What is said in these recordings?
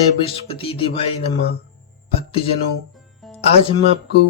जय बृहस्पति देवाय नमः। भक्तजनों, आज हम आपको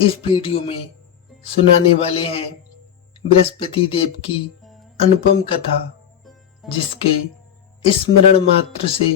इस वीडियो में सुनाने वाले हैं बृहस्पति देव की अनुपम कथा, जिसके स्मरण मात्र से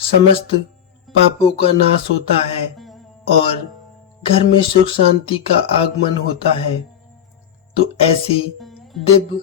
समस्त पापों का नाश होता है और घर में सुख शांति का आगमन होता है। तो ऐसी दिव्य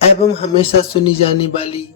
एवं हमेशा सुनी जाने वाली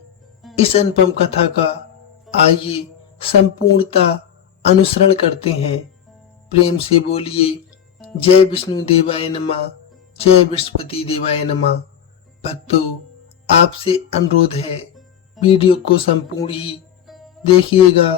इस अनुपम कथा का आइए संपूर्णता अनुसरण करते हैं। प्रेम से बोलिए जय विष्णु देवाय नमः, जय बृहस्पति देवाय नमः। भक्तों, आपसे अनुरोध है, वीडियो को संपूर्ण ही देखिएगा,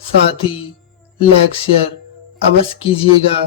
साथ ही लाइक शेयर अवश्य कीजिएगा,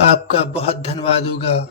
आपका बहुत धन्यवाद होगा।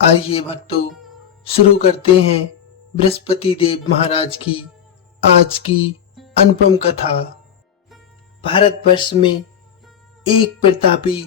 आइए भक्तों, शुरू करते हैं बृहस्पति देव महाराज की आज की अनुपम कथा। भारतवर्ष में एक प्रतापी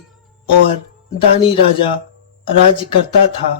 और दानी राजा राज्य करता था।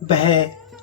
वह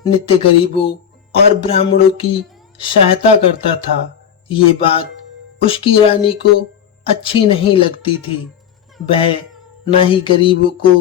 नित्य गरीबों और ब्राह्मणों की सहायता करता था। ये बात उसकी रानी को अच्छी नहीं लगती थी। वह न ही गरीबों को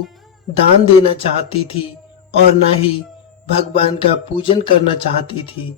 दान देना चाहती थी और न ही भगवान का पूजन करना चाहती थी,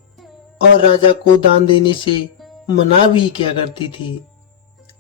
और राजा को दान देने से मना भी किया करती थी।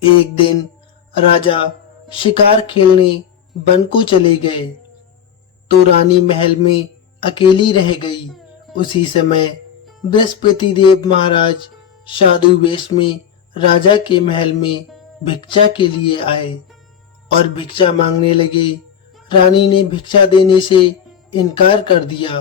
एक दिन राजा शिकार खेलने वन को चले गए तो रानी महल में अकेली रह गई। उसी समय बृहस्पति देव महाराज साधु वेश में राजा के महल में भिक्षा के लिए आए और भिक्षा मांगने लगे। रानी ने भिक्षा देने से इनकार कर दिया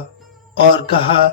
और कहा,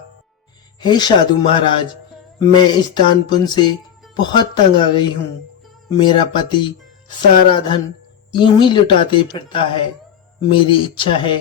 हे साधु महाराज, मैं इस दान पुण्य से बहुत तंग आ गई हूँ। मेरा पति सारा धन यूं ही लुटाते फिरता है। मेरी इच्छा है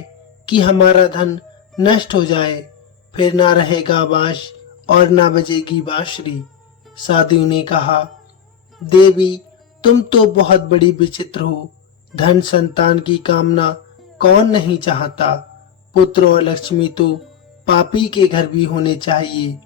कि हमारा धन नष्ट हो जाए, फिर ना रहेगा बांस और ना बजेगी बांसुरी। साधु ने कहा, देवी, तुम तो बहुत बड़ी विचित्र हो। धन संतान की कामना कौन नहीं चाहता। पुत्र और लक्ष्मी तो पापी के घर भी होने चाहिए।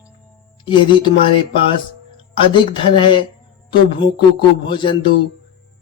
यदि तुम्हारे पास अधिक धन है तो भूखों को भोजन दो,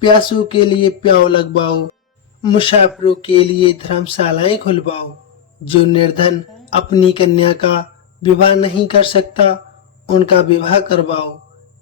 प्यासों के लिए प्याऊ लगवाओ, मुसाफिरों के लिए धर्मशालाएं खुलवाओ। जो निर्धन अपनी कन्या का विवाह नहीं कर सकता, उनका विवाह करवाओ।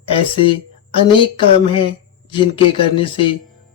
ऐसे अनेक काम हैं जिनके करने से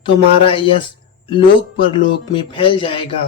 तुम्हारा यश लोक परलोक में फैल जाएगा।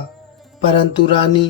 परंतु रानी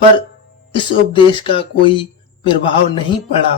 पर इस उपदेश का कोई प्रभाव नहीं पड़ा।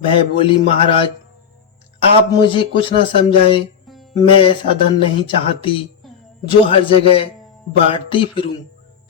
वह बोली, महाराज, आप मुझे कुछ न समझाएं। मैं ऐसा धन नहीं चाहती जो हर जगह बांटती फिरूं।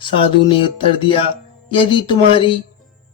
साधु ने उत्तर दिया, यदि तुम्हारी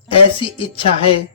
ऐसी इच्छा है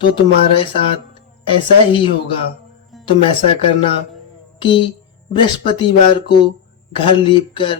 तो तुम्हारे साथ ऐसा ही होगा। तुम ऐसा करना कि बृहस्पतिवार को घर लीपकर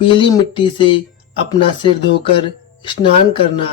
पीली मिट्टी से अपना सिर धोकर स्नान करना,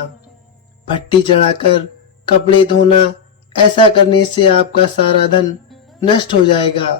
भट्टी चढ़ाकर कपड़े धोना। ऐसा करने से आपका सारा धन नष्ट हो जाएगा।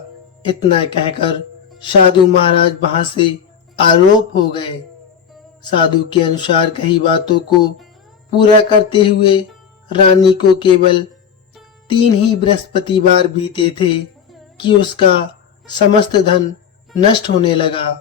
इतना कहकर साधु महाराज वहां से आरोप हो गए। साधु के अनुसार कही बातों को पूरा करते हुए रानी को केवल 3 ही बृहस्पतिवार बीते थे कि उसका समस्त धन नष्ट होने लगा।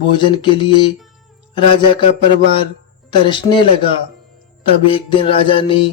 भोजन के लिए राजा का परिवार तरसने लगा। तब एक दिन राजा ने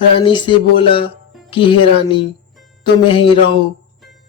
रानी से बोला कि हे रानी, तुम यहीं रहो,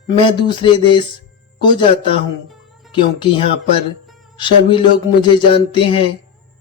मैं दूसरे देश को जाता हूँ, क्योंकि यहाँ पर सभी लोग मुझे जानते हैं,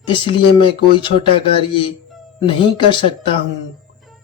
इसलिए मैं कोई छोटा कार्य नहीं कर सकता हूँ।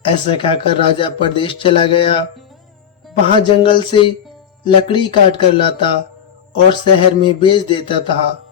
ऐसा कहकर राजा परदेश चला गया। वहाँ जंगल से लकड़ी काट कर लाता और शहर में बेच देता था।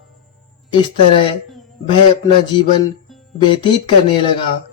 इस तरह वह अपना जीवन व्यतीत करने लगा।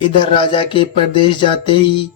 इधर राजा के परदेश जाते ही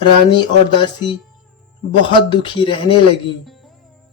रानी और दासी बहुत दुखी रहने लगी।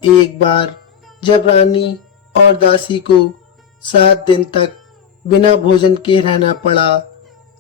एक बार जब रानी और दासी को 7 दिन तक बिना भोजन के रहना पड़ा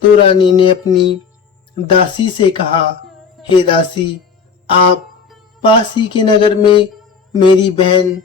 तो रानी ने अपनी दासी से कहा, हे दासी, आप पास ही के नगर में मेरी बहन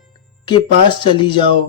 के पास चली जाओ।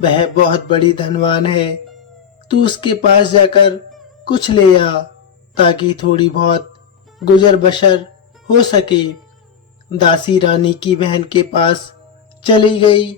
वह बहुत बड़ी धनवान है। तू उसके पास जाकर कुछ ले आ, ताकि थोड़ी बहुत गुजर बसर हो सके। दासी रानी की बहन के पास चली गई।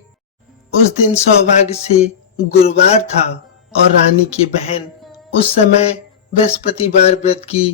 उस दिन सौभाग्य से गुरुवार था और रानी की बहन उस समय बृहस्पतिवार व्रत की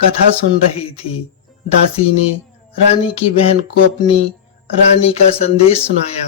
कथा सुन रही थी। दासी ने रानी की बहन को अपनी रानी का संदेश सुनाया,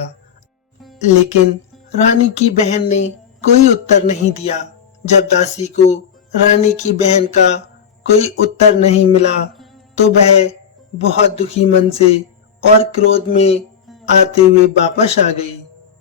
लेकिन रानी की बहन ने कोई उत्तर नहीं दिया। जब दासी को रानी की बहन का कोई उत्तर नहीं मिला तो वह बहुत दुखी मन से और क्रोध में आते हुए वापस आ गई।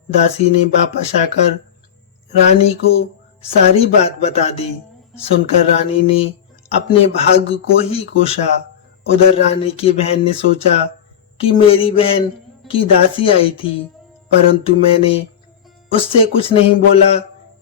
दासी ने वापस आकर रानी को सारी बात बता दी। सुनकर रानी ने अपने भाग्य को ही कोसा। उधर रानी की बहन ने सोचा कि मेरी बहन की दासी आई थी, परंतु मैंने उससे कुछ नहीं बोला,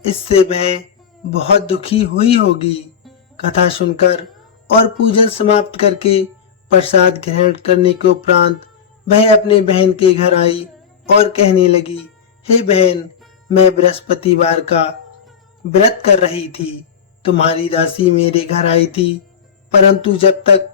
इससे वह बहुत दुखी हुई होगी। कथा सुनकर और पूजन समाप्त करके प्रसाद ग्रहण करने के उपरांत वह अपने बहन के घर आई और कहने लगी, हे बहन, मैं बृहस्पतिवार का व्रत कर रही थी। तुम्हारी दासी मेरे घर आई थी, परंतु जब तक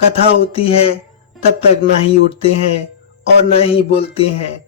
कथा होती है तब तक ना ही उठते हैं और ना ही बोलते हैं,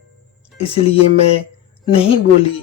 इसलिए मैं नहीं बोली।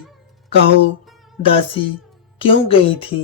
कहो दासी क्यों गई थी?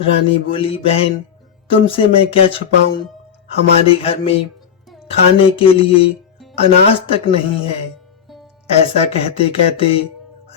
रानी बोली, बहन तुमसे मैं क्या छुपाऊं, हमारे घर में खाने के लिए अनाज तक नहीं है। ऐसा कहते कहते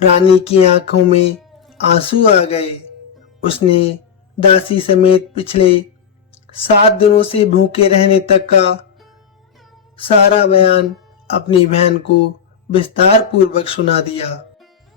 रानी की आंखों में आंसू आ गए। उसने दासी समेत पिछले 7 दिनों से भूखे रहने तक का सारा बयान अपनी बहन को विस्तार पूर्वक सुना दिया।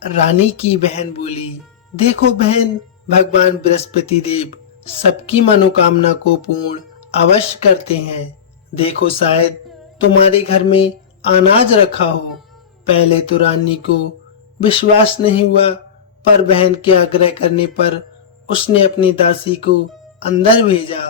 रानी की बहन बोली, देखो बहन, भगवान बृहस्पति देव सबकी मनोकामना को पूर्ण अवश्य करते हैं। देखो शायद तुम्हारे घर में अनाज रखा हो। पहले तो रानी को विश्वास नहीं हुआ, पर बहन के आग्रह करने पर उसने अपनी दासी को अंदर भेजा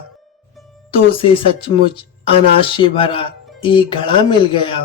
तो उसे सचमुच अनाज से भरा एक घड़ा मिल गया।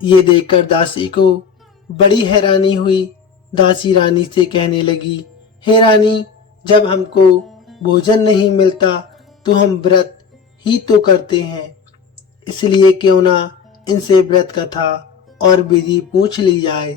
ये देखकर दासी को बड़ी हैरानी हुई। दासी रानी से कहने लगी, हे रानी, जब हमको भोजन नहीं मिलता तो हम व्रत ही तो करते हैं, इसलिए क्यों ना इनसे व्रत कथा और विधि पूछ ली जाए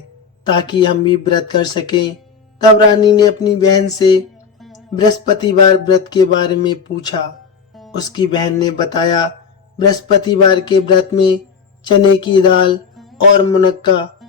ताकि हम भी व्रत कर सकें। तब रानी ने अपनी बहन से बृहस्पतिवार व्रत के बारे में पूछा। उसकी बहन ने बताया, बृहस्पतिवार के व्रत में चने की दाल और मुनक्का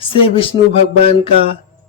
से विष्णु भगवान का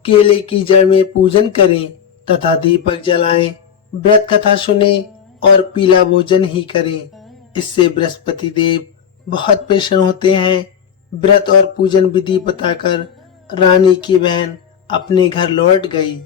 केले की जड़ में पूजन करें तथा दीपक जलाएं, व्रत कथा सुने और पीला भोजन ही करें। इससे बृहस्पति देव बहुत प्रसन्न होते हैं। व्रत और पूजन विधि बताकर रानी की बहन अपने घर लौट गई।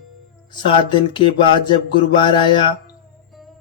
7 दिन के बाद जब गुरुवार आया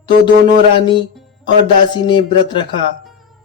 तो दोनों रानी और दासी ने व्रत रखा।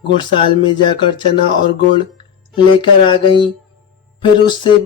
गुड़साल में जाकर चना और गुड़ लेकर आ गईं। फिर उससे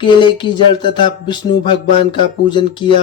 केले की जड़ तथा विष्णु भगवान का पूजन किया।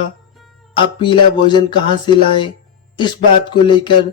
अब पीला भोजन कहाँ से लाएं, इस बात को लेकर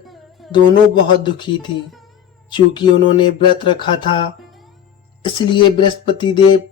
दोनों बहुत दुखी थी। चूंकि उन्होंने व्रत रखा था, इसलिए बृहस्पति देव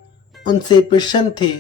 उनसे प्रसन्न थे।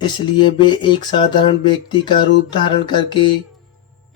इसलिए वे एक साधारण व्यक्ति का रूप धारण करके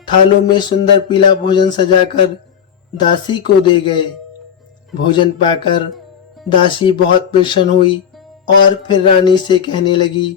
थालों में सुंदर पीला भोजन सजाकर दासी को दे गए। भोजन पाकर दासी बहुत प्रसन्न हुई और फिर रानी से कहने लगी,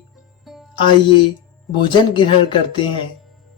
आइए भोजन ग्रहण करते हैं।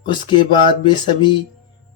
उसके बाद वे सभी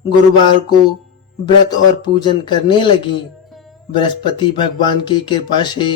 गुरुवार को व्रत और पूजन करने लगी। बृहस्पति भगवान की कृपा से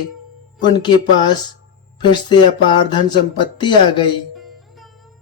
उनके पास फिर से अपार धन संपत्ति आ गई,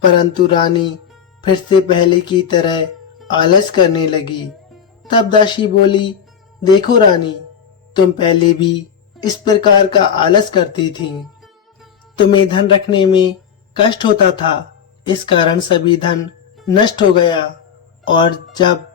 परंतु रानी फिर से पहले की तरह आलस करने लगी। तब दासी बोली, देखो रानी, तुम पहले भी इस प्रकार का आलस करती थी। तुम्हें धन रखने में कष्ट होता था, इस कारण सभी धन नष्ट हो गया, और जब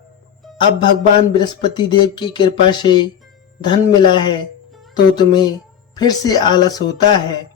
अब भगवान बृहस्पति देव की कृपा से धन मिला है तो तुम्हें फिर से आलस होता है।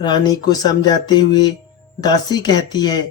रानी को समझाते हुए दासी कहती है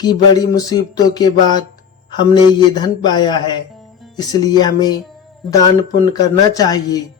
कि बड़ी मुसीबतों के बाद हमने ये धन पाया है, इसलिए हमें दान पुण्य करना चाहिए,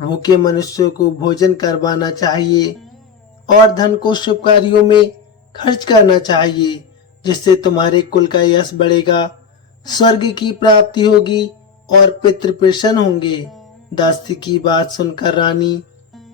भूखे मनुष्यों को भोजन करवाना चाहिए और धन को शुभ कार्यों में खर्च करना चाहिए, जिससे तुम्हारे कुल का यश बढ़ेगा, स्वर्ग की प्राप्ति होगी और पितृ प्रसन्न होंगे। दासी की बात सुनकर रानी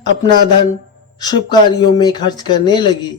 अपना धन शुभ कार्यों में खर्च करने लगी,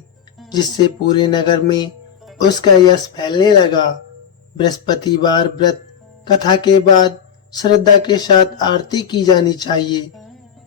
जिससे पूरे नगर में उसका यश फैलने लगा। बृहस्पतिवार व्रत कथा के बाद श्रद्धा के साथ आरती की जानी चाहिए।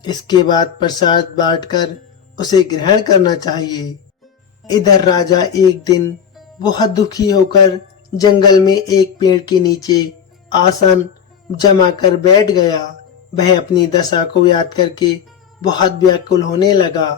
इसके बाद प्रसाद बांटकर उसे ग्रहण करना चाहिए। इधर राजा एक दिन बहुत दुखी होकर जंगल में एक पेड़ के नीचे आसन जमा कर बैठ गया। वह अपनी दशा को याद करके बहुत व्याकुल होने लगा।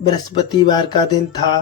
बृहस्पतिवार का दिन था।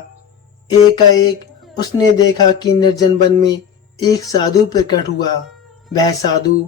एकाएक उसने देखा कि निर्जन वन में एक साधु प्रकट हुआ। वह साधु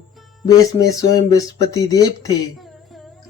वेश में स्वयं बृहस्पति देव थे।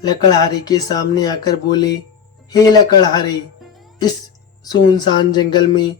लकड़हारे के सामने आकर बोले, हे लकड़हारे, इस सुनसान जंगल में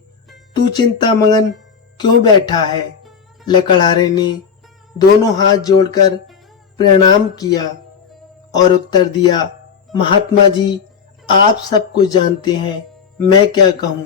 तू चिंता मगन क्यों बैठा है? लकड़हारे ने दोनों हाथ जोड़कर प्रणाम किया और उत्तर दिया, महात्मा जी, आप सब कुछ जानते हैं, मैं क्या कहूँ।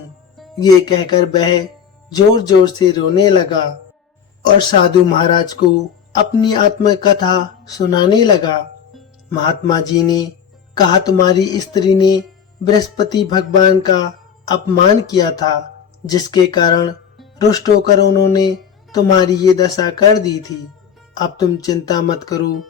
ये कहकर वह जोर जोर से रोने लगा और साधु महाराज को अपनी आत्मकथा सुनाने लगा। महात्मा जी ने कहा, तुम्हारी स्त्री ने बृहस्पति भगवान का अपमान किया था, जिसके कारण रुष्ट होकर उन्होंने तुम्हारी ये दशा कर दी थी। अब तुम चिंता मत करो,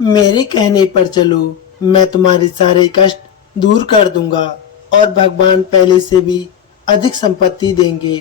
मेरे कहने पर चलो, मैं तुम्हारे सारे कष्ट दूर कर दूंगा और भगवान पहले से भी अधिक संपत्ति देंगे।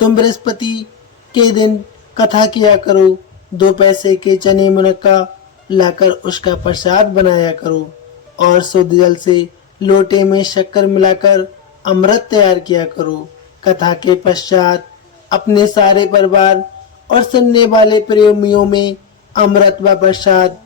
तुम बृहस्पति के दिन कथा किया करो, 2 पैसे के चने मुनक्का लाकर उसका प्रसाद बनाया करो और शुद्ध जल से लोटे में शक्कर मिलाकर अमृत तैयार किया करो। कथा के पश्चात अपने सारे परिवार और सुनने वाले प्रेमियों में अमृत व प्रसाद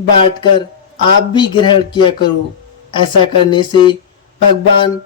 बांटकर आप भी ग्रहण किया करो। ऐसा करने से भगवान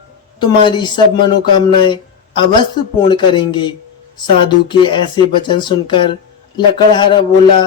तुम्हारी सब मनोकामनाएं अवश्य पूर्ण करेंगे। साधु के ऐसे वचन सुनकर लकड़हारा बोला,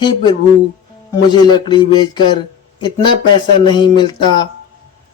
हे प्रभु, मुझे लकड़ी बेचकर इतना पैसा नहीं मिलता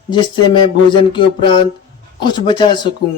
जिससे मैं भोजन के उपरांत कुछ बचा सकूं।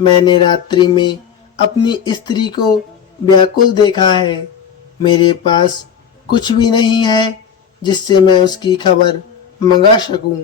मैंने रात्रि में अपनी स्त्री को व्याकुल देखा है। मेरे पास कुछ भी नहीं है जिससे मैं उसकी खबर मंगा सकूं।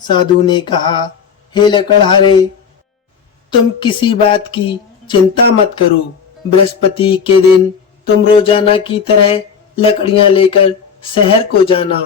साधु ने कहा, हे लकड़हारे, तुम किसी बात की चिंता मत करो। बृहस्पति के दिन तुम रोजाना की तरह लकड़ियां लेकर शहर को जाना।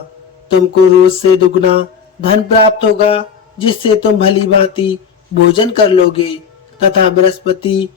तुमको रोज से दुगना धन प्राप्त होगा, जिससे तुम भली भांति भोजन कर लोगे तथा बृहस्पति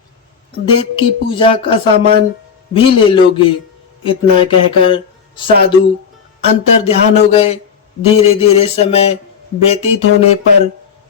देव की पूजा का सामान भी ले लोगे। इतना कहकर साधु अंतर ध्यान हो गए। धीरे धीरे समय व्यतीत होने पर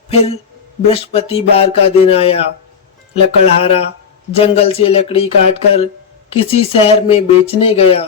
फिर बृहस्पतिवार का दिन आया। लकड़हारा जंगल से लकड़ी काटकर किसी शहर में बेचने गया।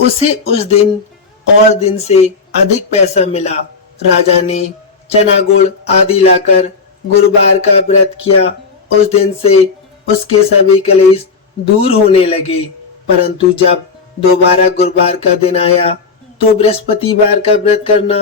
उसे उस दिन और दिन से अधिक पैसा मिला। राजा ने चना गुड़ आदि लाकर गुरुवार का व्रत किया। उस दिन से उसके सभी कलेश दूर होने लगे। परंतु जब दोबारा गुरुवार का दिन आया तो बृहस्पतिवार का व्रत करना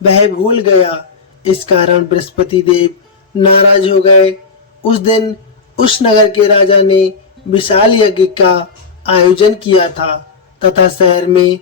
वह भूल गया। इस कारण बृहस्पति देव नाराज हो गए। उस दिन उस नगर के राजा ने विशाल यज्ञ का आयोजन किया था तथा शहर में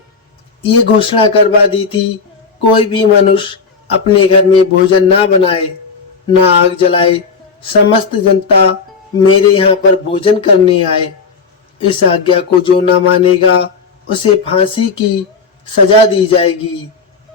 ये घोषणा करवा दी थी, कोई भी मनुष्य अपने घर में भोजन ना बनाए, ना आग जलाए। समस्त जनता मेरे यहाँ पर भोजन करने आए। इस आज्ञा को जो न मानेगा उसे फांसी की सजा दी जाएगी।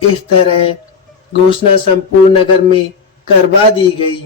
इस तरह घोषणा संपूर्ण नगर में करवा दी गई।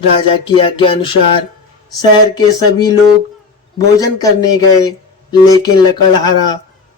राजा की आज्ञा अनुसार शहर के सभी लोग भोजन करने गए, लेकिन लकड़हारा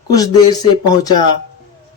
कुछ देर से पहुंचा,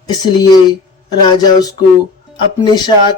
इसलिए राजा उसको अपने साथ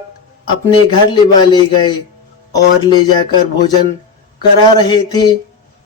अपने घर ले गए और ले जाकर भोजन करा रहे थे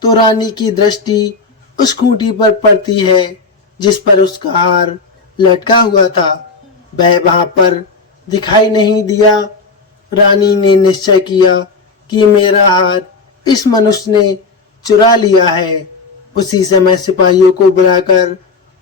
तो रानी की दृष्टि उस खूंटी पर पड़ती है जिस पर उसका हार लटका हुआ था। वह वहां पर दिखाई नहीं दिया। रानी ने निश्चय किया कि मेरा हार इस मनुष्य ने चुरा लिया है। उसी समय सिपाहियों को बुलाकर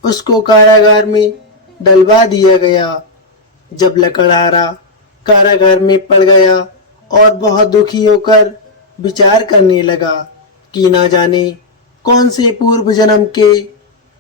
उसको कारागार में डलवा दिया गया। जब लकड़हारा कारागार में पड़ गया और बहुत दुखी होकर विचार करने लगा कि ना जाने कौन से पूर्व जन्म के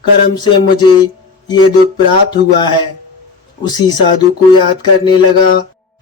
कर्म से मुझे ये दुख प्राप्त हुआ है। उसी साधु को याद करने लगा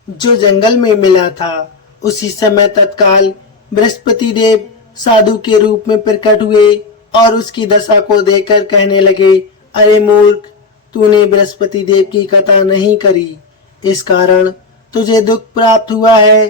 जो जंगल में मिला था। उसी समय तत्काल बृहस्पति देव साधु के रूप में प्रकट हुए और उसकी दशा को देखकर कहने लगे, अरे मूर्ख, तूने बृहस्पति देव की कथा नहीं करी, इस कारण तुझे दुख प्राप्त हुआ है।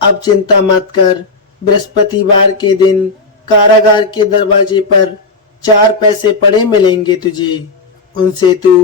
अब चिंता मत कर, बृहस्पतिवार के दिन कारागार के दरवाजे पर 4 पैसे पड़े मिलेंगे तुझे। उनसे तू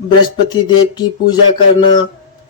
बृहस्पति देव की पूजा करना,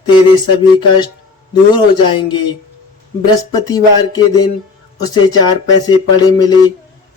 तेरे सभी कष्ट दूर हो जाएंगे। बृहस्पतिवार के दिन उसे 4 पैसे पड़े मिले।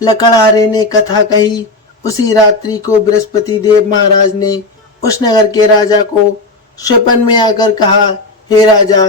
लकड़हारे ने कथा कही। उसी रात्रि को बृहस्पति देव महाराज ने उस नगर के राजा को स्वप्न में आकर कहा, हे राजा,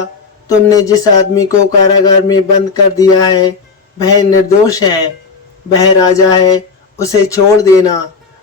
तुमने जिस आदमी को कारागार में बंद कर दिया है वह निर्दोष है, वह राजा है, उसे छोड़ देना।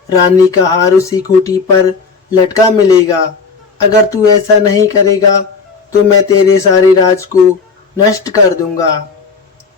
रानी का हार उसी खूंटी पर लटका मिलेगा। अगर तू ऐसा नहीं करेगा तो मैं तेरे सारे राज को नष्ट कर दूंगा।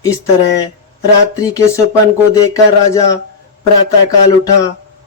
इस तरह रात्रि के स्वप्न को देखकर राजा प्रातःकाल उठा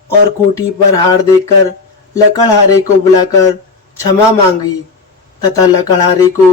और खूंटी पर हार देखकर लकड़हारे को बुलाकर क्षमा मांगी तथा लकड़हारे को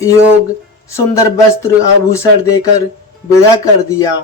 योग सुंदर वस्त्र आभूषण देकर विदा कर दिया।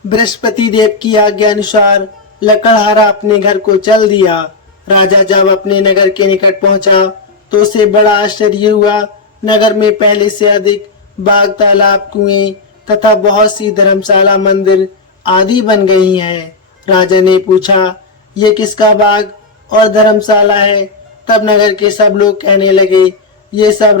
बृहस्पति देव की आज्ञा अनुसार लकड़हारा अपने घर को चल दिया। राजा जब अपने नगर के निकट पहुंचा तो उसे बड़ा आश्चर्य हुआ। नगर में पहले से अधिक बाग, तालाब, कुएं तथा बहुत सी धर्मशाला, मंदिर आदि बन गई हैं। राजा ने पूछा, ये किसका बाग और धर्मशाला है? तब नगर के सब लोग कहने लगे, ये सब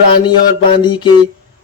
रानी और बांदी के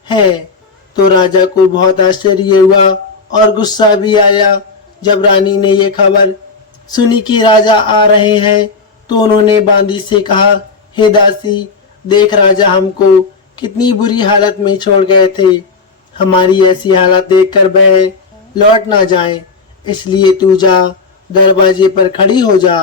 हैं। तो राजा को बहुत आश्चर्य हुआ और गुस्सा भी आया। जब रानी ने ये खबर सुनी कि राजा आ रहे हैं तो उन्होंने बांदी से कहा, हे दासी, देख राजा हमको कितनी बुरी हालत में छोड़ गए थे। हमारी ऐसी हालत देखकर वह लौट ना जाए, इसलिए तू जा, दरवाजे पर खड़ी हो जा।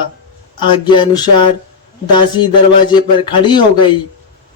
आज्ञा अनुसार दासी दरवाजे पर खड़ी हो गई।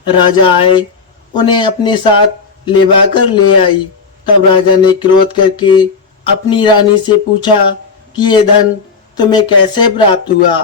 राजा आए, उन्हें अपने साथ लेवाकर ले आई। तब राजा ने क्रोध करके अपनी रानी से पूछा कि ये धन तुम्हें कैसे प्राप्त हुआ?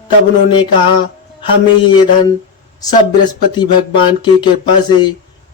तब उन्होंने कहा, हमें ये धन सब बृहस्पति भगवान की कृपा से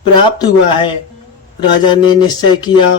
प्राप्त हुआ है। राजा ने निश्चय किया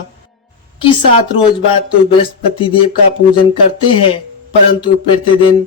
कि 7 रोज बाद तो बृहस्पति देव का पूजन करते हैं, परंतु प्रतिदिन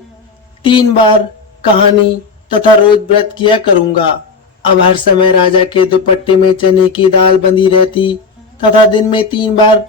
3 बार कहानी तथा रोज व्रत किया करूंगा। अब हर समय राजा के दुपट्टे में चने की दाल बंधी रहती तथा दिन में 3 बार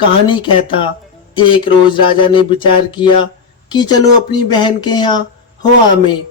कहानी कहता। एक रोज राजा ने विचार किया कि चलो अपनी बहन के यहाँ हो आमे।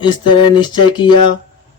इस तरह निश्चय किया।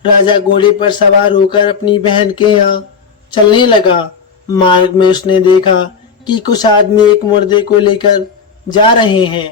राजा घोड़े पर सवार होकर अपनी बहन के यहाँ चलने लगा। मार्ग में उसने देखा कि कुछ आदमी एक मुर्दे को लेकर जा रहे हैं।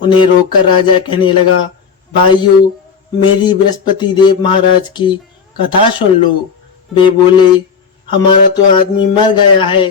उन्हें रोककर राजा कहने लगा, भाइयों, मेरी बृहस्पति देव महाराज की कथा सुन लो। वे बोले, हमारा तो आदमी मर गया है,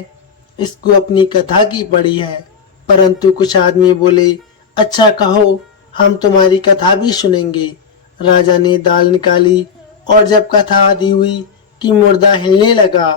इसको अपनी कथा की पड़ी है। परंतु कुछ आदमी बोले, अच्छा कहो, हम तुम्हारी कथा भी सुनेंगे। राजा ने दाल निकाली और जब कथा आदि हुई कि मुर्दा हिलने लगा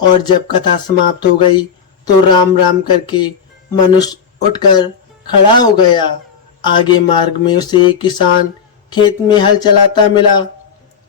और जब कथा समाप्त हो गई तो राम राम करके मनुष्य उठकर खड़ा हो गया। आगे मार्ग में उसे एक किसान खेत में हल चलाता मिला।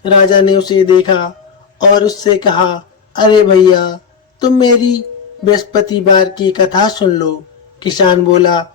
राजा ने उसे देखा और उससे कहा, अरे भैया, तुम मेरी बृहस्पतिवार की कथा सुन लो। किसान बोला,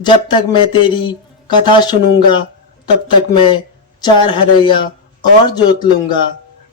जब तक मैं तेरी कथा सुनूंगा तब तक मैं 4 हरैया और जोत लूंगा।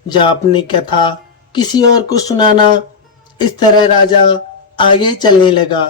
जा अपनी कथा किसी और को सुनाना। इस तरह राजा आगे चलने लगा।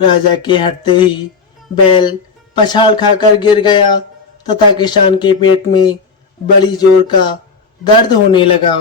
राजा के हटते ही बैल पछाड़ खाकर गिर गया तथा किसान के पेट में बड़ी जोर का दर्द होने लगा।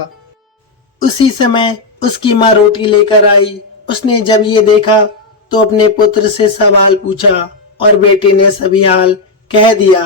उसी समय उसकी माँ रोटी लेकर आई। उसने जब ये देखा तो अपने पुत्र से सवाल पूछा और बेटे ने सभी हाल कह दिया।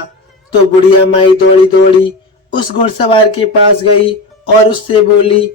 तो बुढ़िया माई दौड़ी दौड़ी उस घुड़सवार के पास गई और उससे बोली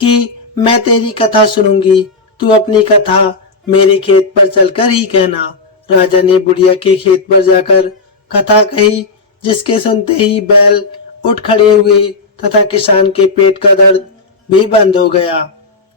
कि मैं तेरी कथा सुनूंगी, तू अपनी कथा मेरे खेत पर चलकर ही कहना। राजा ने बुढ़िया के खेत पर जाकर कथा कही, जिसके सुनते ही बैल उठ खड़े हुए तथा किसान के पेट का दर्द भी बंद हो गया।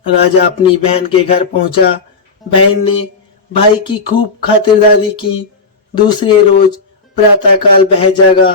राजा अपनी बहन के घर पहुंचा। बहन ने भाई की खूब खातिरदारी की। दूसरे रोज प्रातःकाल वह जागा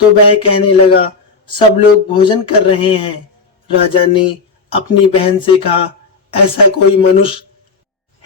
तो वह कहने लगा, सब लोग भोजन कर रहे हैं, राजा ने अपनी बहन से कहा, ऐसा कोई मनुष्य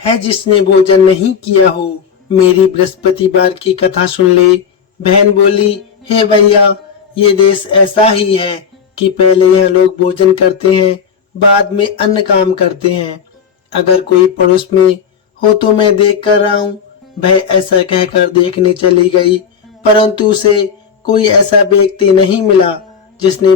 है जिसने भोजन नहीं किया हो? मेरी बृहस्पतिवार की कथा सुन ले। बहन बोली, हे भैया, ये देश ऐसा ही है कि पहले यह लोग भोजन करते हैं, बाद में अन्य काम करते हैं। अगर कोई पड़ोस में हो तो मैं देख कर रहा हूँ। वह ऐसा कहकर देखने चली गई, परंतु उसे कोई ऐसा व्यक्ति नहीं मिला जिसने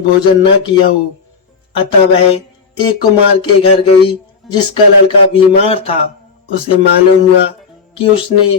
भोजन न किया हो। अतः वह एक कुमार के घर गई जिसका लड़का बीमार था। उसे मालूम हुआ कि उसने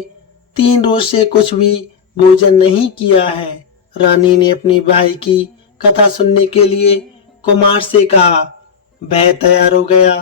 3 रोज से कुछ भी भोजन नहीं किया है। रानी ने अपनी भाई की कथा सुनने के लिए कुमार से कहा। वह तैयार हो गया।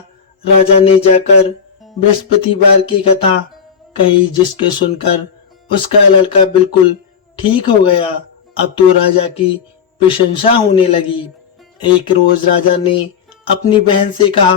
राजा ने जाकर बृहस्पतिवार की कथा कही, जिसके सुनकर उसका लड़का बिल्कुल ठीक हो गया। अब तो राजा की प्रशंसा होने लगी। एक रोज राजा ने अपनी बहन से कहा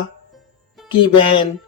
कि बहन,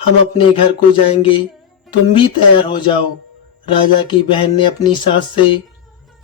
हम अपने घर को जाएंगे, तुम भी तैयार हो जाओ। राजा की बहन ने अपनी सास से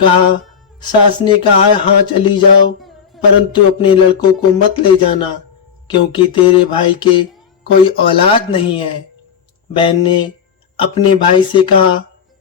कहा। सास ने कहा, हाँ चली जाओ, परंतु अपने लड़कों को मत ले जाना, क्योंकि तेरे भाई के कोई औलाद नहीं है। बहन ने अपने भाई से कहा,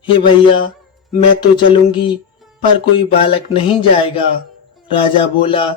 हे भैया, मैं तो चलूंगी, पर कोई बालक नहीं जाएगा। राजा बोला,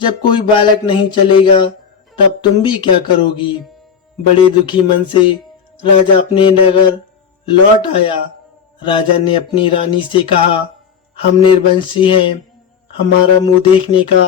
जब कोई बालक नहीं चलेगा तब तुम भी क्या करोगी? बड़े दुखी मन से राजा अपने नगर लौट आया। राजा ने अपनी रानी से कहा, हम निर्वंशी हैं, हमारा मुंह देखने का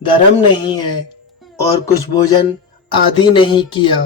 धर्म नहीं है और कुछ भोजन आदि नहीं किया।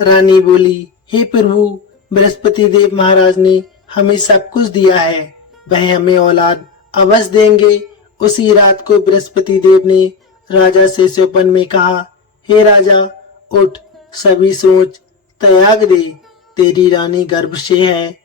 रानी बोली, हे प्रभु, बृहस्पति देव महाराज ने हमें सब कुछ दिया है, वह हमें औलाद अवश्य देंगे। उसी रात को बृहस्पति देव ने राजा से स्वप्न में कहा, हे राजा, उठ, सभी सोच त्याग दे, तेरी रानी गर्भ से है।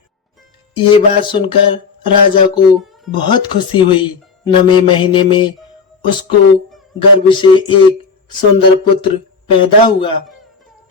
ये बात सुनकर राजा को बहुत खुशी हुई। 9वें महीने में उसको गर्भ से एक सुंदर पुत्र पैदा हुआ।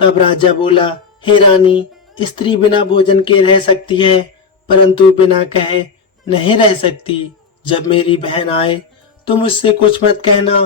तब राजा बोला, हे रानी, स्त्री बिना भोजन के रह सकती है, परंतु बिना कहे नहीं रह सकती। जब मेरी बहन आए तो मुझसे कुछ मत कहना।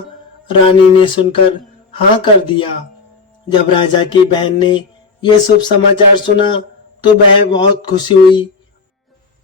रानी ने सुनकर हाँ कर दिया। जब राजा की बहन ने यह शुभ समाचार सुना तो वह बहुत खुशी हुई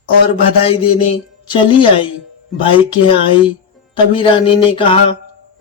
और बधाई देने चली आई। भाई के यहाँ आई, तभी रानी ने कहा,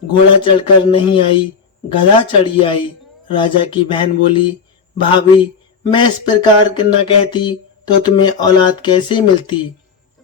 घोड़ा चढ़कर नहीं आई, गधा चढ़ी आई। राजा की बहन बोली, भाभी, मैं इस प्रकार न कहती तो तुम्हें औलाद कैसे मिलती?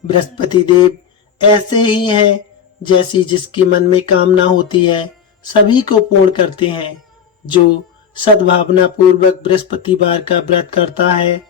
बृहस्पति देव ऐसे ही हैं, जैसी जिसकी मन में कामना होती है सभी को पूर्ण करते हैं। जो सद्भावना पूर्वक बृहस्पतिवार का व्रत करता है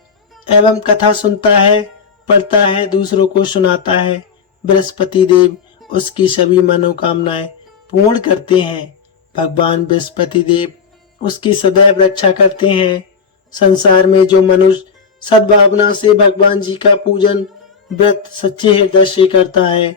एवं कथा सुनता है, पढ़ता है, दूसरों को सुनाता है, बृहस्पति देव उसकी सभी मनोकामनाएं पूर्ण करते हैं। भगवान बृहस्पति देव उसकी सदैव रक्षा करते हैं। संसार में जो मनुष्य सद्भावना से भगवान जी का पूजन व्रत सच्चे हृदय से करता है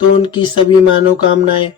तो उनकी सभी मनोकामनाएं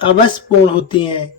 अवश्य पूर्ण होती हैं।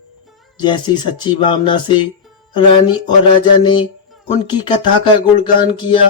जैसी सच्ची भावना से रानी और राजा ने उनकी कथा का गुणगान किया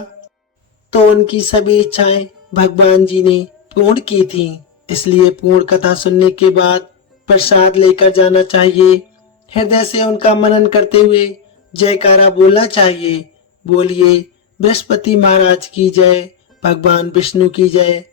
तो उनकी सभी इच्छाएं भगवान जी ने पूर्ण की थी। इसलिए पूर्ण कथा सुनने के बाद प्रसाद लेकर जाना चाहिए। हृदय से उनका मनन करते हुए जयकारा बोलना चाहिए। बोलिए बृहस्पति महाराज की जय, भगवान विष्णु की जय।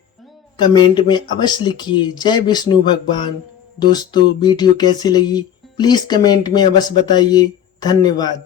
कमेंट में अवश्य लिखिए जय विष्णु भगवान। दोस्तों, वीडियो कैसी लगी प्लीज कमेंट में अवश्य बताइए। धन्यवाद।